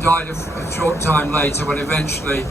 and died a short time later when eventually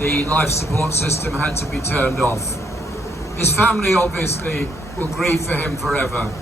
the life support system had to be turned off. His family obviously will grieve for him forever.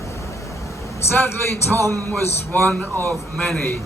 Sadly, Tom was one of many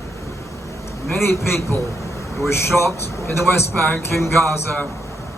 people who were shot in the West Bank, in Gaza,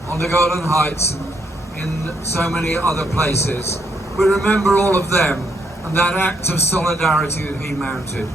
on the Golan Heights, and in so many other places. We remember all of them and that act of solidarity that he mounted.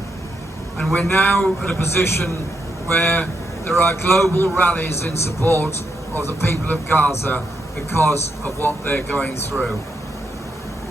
And we're now at a position where there are global rallies in support of the people of Gaza because of what they're going through.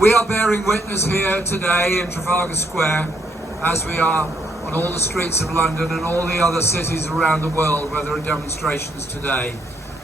We are bearing witness here today in Trafalgar Square, as we are on all the streets of London and all the other cities around the world where there are demonstrations today.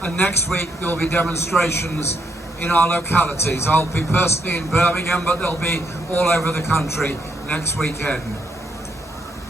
And next week there will be demonstrations in our localities. I'll be personally in Birmingham, but they'll be all over the country next weekend.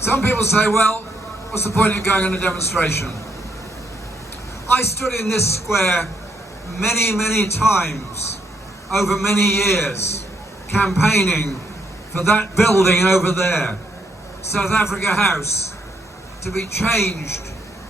Some people say, well, what's the point of going on a demonstration? I stood in this square many times over many years, campaigning for that building over there, South Africa House, to be changed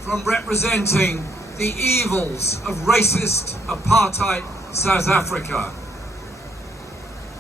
from representing the evils of racist apartheid South Africa,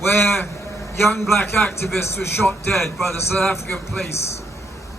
where young black activists were shot dead by the South African police,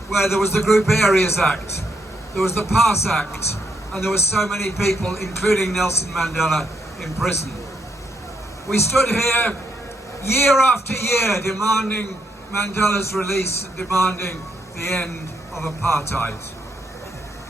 where there was the Group Areas Act, there was the Pass Act, and there were so many people, including Nelson Mandela, in prison. We stood here year after year demanding Mandela's release and demanding the end of apartheid.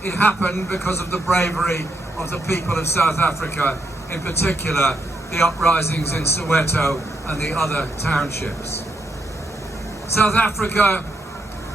It happened because of the bravery of the people of South Africa, in particular the uprisings in Soweto and the other townships. South Africa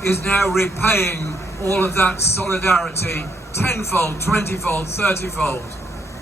is now repaying all of that solidarity tenfold, 20-fold, 30-fold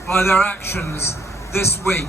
by their actions this week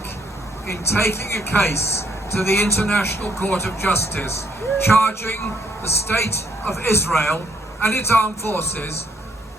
in taking a case to the International Court of Justice, charging the State of Israel and its armed forces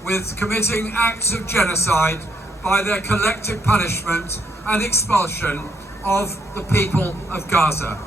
with committing acts of genocide by their collective punishment and expulsion of the people of Gaza.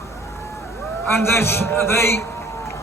And they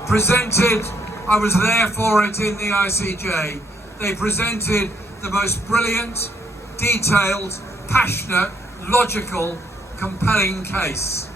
presented, I was there for it in the ICJ, they presented the most brilliant, detailed, passionate, logical, compelling case.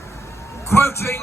Quoting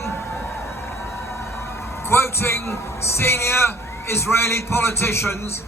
senior Israeli politicians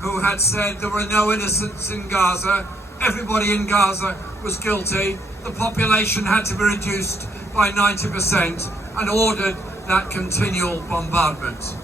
who had said there were no innocents in Gaza, everybody in Gaza was guilty, the population had to be reduced by 90% and ordered that continual bombardment.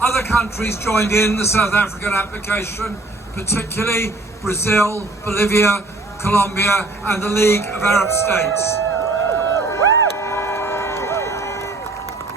Other countries joined in the South African application, particularly Brazil, Bolivia, Colombia and the League of Arab States.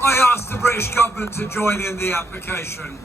I asked the British government to join in the application.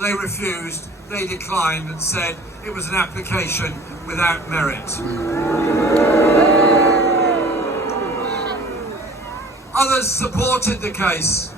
They refused, they declined and said it was an application without merit. Others supported the case.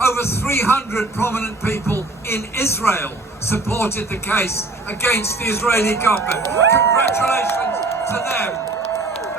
Over 300 prominent people in Israel supported the case against the Israeli government. Congratulations to them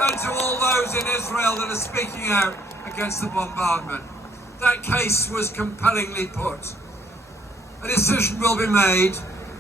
and to all those in Israel that are speaking out against the bombardment. That case was compellingly put. A decision will be made.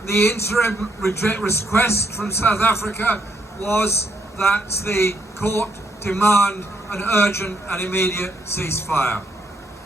The interim request from South Africa was that the court demand an urgent and immediate ceasefire.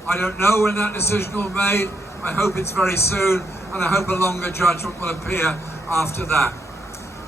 I don't know when that decision will be made. I hope it's very soon, and I hope a longer judgment will appear after that.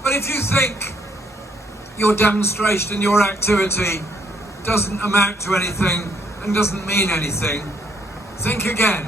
But if you think your demonstration, your activity doesn't amount to anything and doesn't mean anything, think again.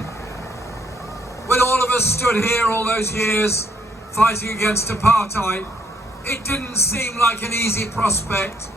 When all of us stood here all those years fighting against apartheid, it didn't seem like an easy prospect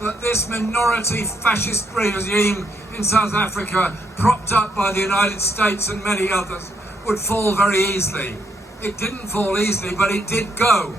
that this minority fascist regime in South Africa, propped up by the United States and many others, would fall very easily. It didn't fall easily, but it did go.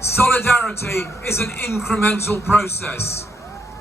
Solidarity is an incremental process.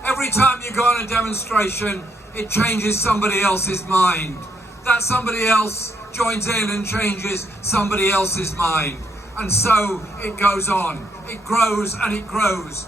Every time you go on a demonstration, it changes somebody else's mind. That somebody else joins in and changes somebody else's mind. And so it goes on. It grows and it grows.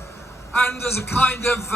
And there's a kind of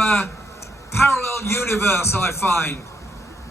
parallel universe, I find,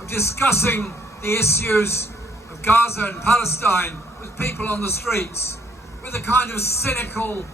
of discussing the issues of Gaza and Palestine with people on the streets with the kind of cynical,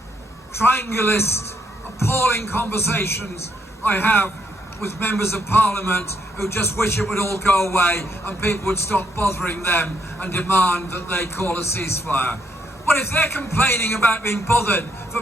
triangulist, appalling conversations I have with members of parliament who just wish it would all go away and people would stop bothering them and demand that they call a ceasefire. Well, if they're complaining about being bothered for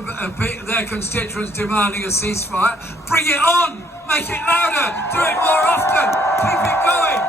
their constituents demanding a ceasefire, bring it on! Make it louder! Do it more often! Keep it going!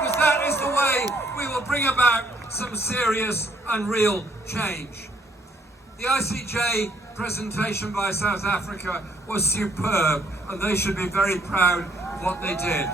Because that is the way we will bring about some serious and real change. The ICJ presentation by South Africa was superb, and they should be very proud of what they did.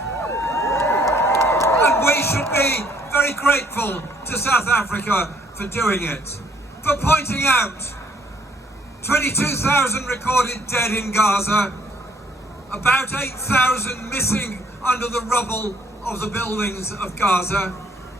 And we should be very grateful to South Africa for doing it, for pointing out 22,000 recorded dead in Gaza, about 8,000 missing under the rubble of the buildings of Gaza,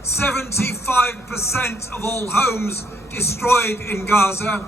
75% of all homes destroyed in Gaza,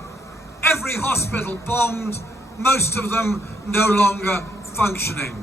every hospital bombed, most of them no longer functioning,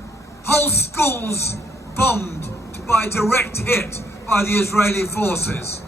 whole schools bombed by direct hit by the Israeli forces.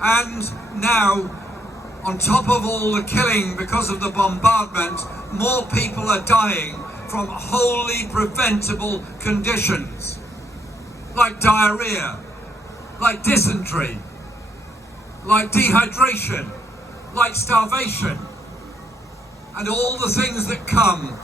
And now, on top of all the killing because of the bombardment, more people are dying from wholly preventable conditions, like diarrhea, like dysentery, like dehydration, like starvation, and all the things that come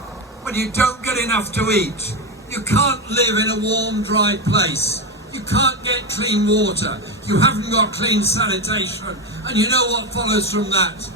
when you don't get enough to eat. You can't live in a warm, dry place. You can't get clean water. You haven't got clean sanitation. And you know what follows from that?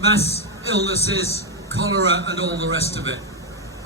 Mass illnesses, cholera, and all the rest of it.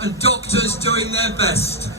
And doctors doing their best,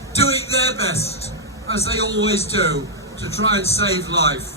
as they always do, to try and save life.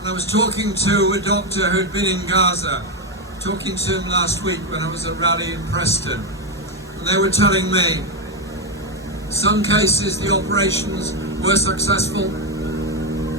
And I was talking to a doctor who'd been in Gaza, talking to him last week when I was at a rally in Preston. And they were telling me, some cases the operations were successful,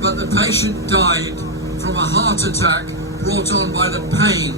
but the patient died from a heart attack brought on by the pain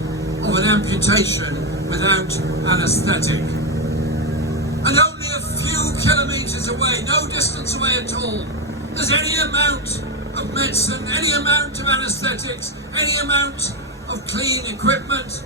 of an amputation without anaesthetic. And only a few kilometres away, no distance away at all, there's any amount of medicine, any amount of anaesthetics, any amount of clean equipment,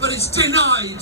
but it's denied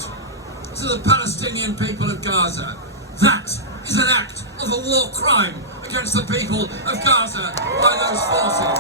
to the Palestinian people of Gaza. That is an act of a war crime against the people of Gaza by those forces.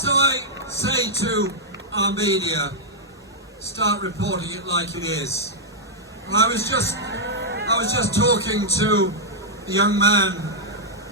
So I say to our media, start reporting it like it is. And I was just talking to a young man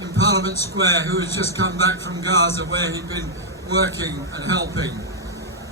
in Parliament Square who has just come back from Gaza where he'd been working and helping.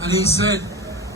And he said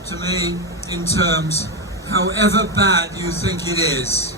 to me in terms, however bad you think it is,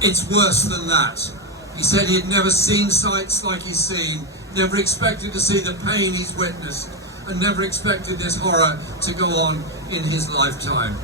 it's worse than that. He said he'd never seen sights like he's seen, never expected to see the pain he's witnessed, and never expected this horror to go on in his lifetime.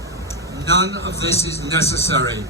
None of this is necessary.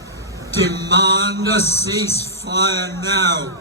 Demand a ceasefire now,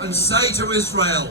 and say to Israel,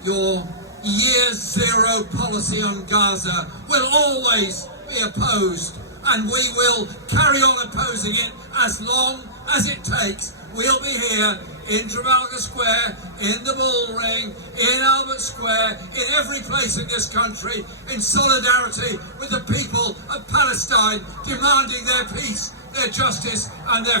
your year zero policy on Gaza will always be opposed, and we will carry on opposing it as long as it takes. We'll be here in Trafalgar Square, in the Bull Ring, in Albert Square, in every place in this country, in solidarity with the people of Palestine, demanding their peace, their justice, and their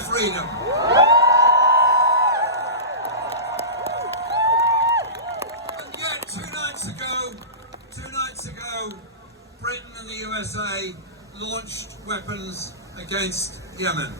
freedom. And yet, two nights ago, Britain and the USA launched weapons against Yemen,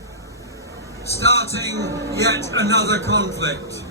starting yet another conflict.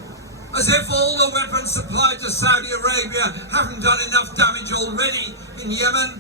As if all the weapons supplied to Saudi Arabia haven't done enough damage already in Yemen,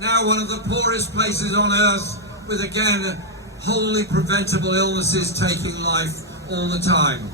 now one of the poorest places on earth, with again wholly preventable illnesses taking life all the time.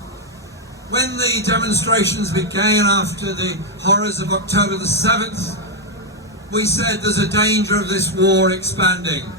When the demonstrations began after the horrors of October the 7th, we said there's a danger of this war expanding.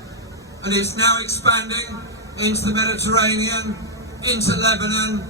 And it's now expanding into the Mediterranean, into Lebanon,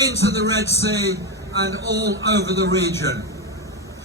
into the Red Sea, and all over the region.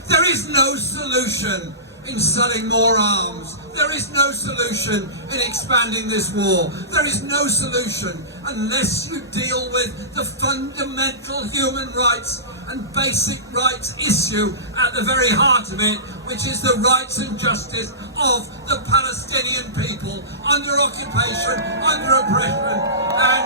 There is no solution in selling more arms. There is no solution in expanding this war. There is no solution unless you deal with the fundamental human rights and basic rights issue at the very heart of it, which is the rights and justice of the Palestinian people under occupation, under oppression, and,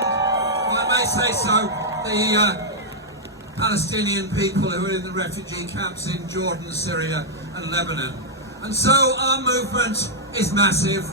if I may say so, the Palestinian people who are in the refugee camps in Jordan, Syria and Lebanon. And so our movement is massive.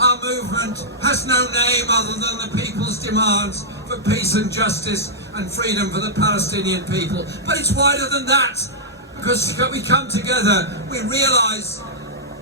Our movement has no name other than the people's demands for peace and justice and freedom for the Palestinian people. But it's wider than that, because we come together, we realise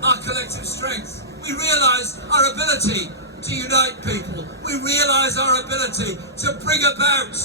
our collective strength. We realise our ability to unite people. We realise our ability to bring about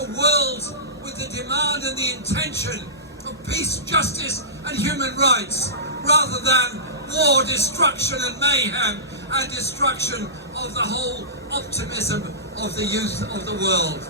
a world with the demand and the intention of peace, justice and human rights, rather than war, destruction and mayhem and destruction of the whole optimism of the youth of the world.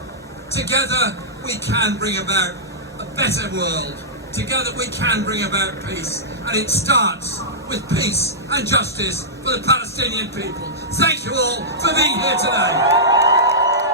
Together we can bring about a better world. Together we can bring about peace, and it starts with peace and justice for the Palestinian people. Thank you all for being here today.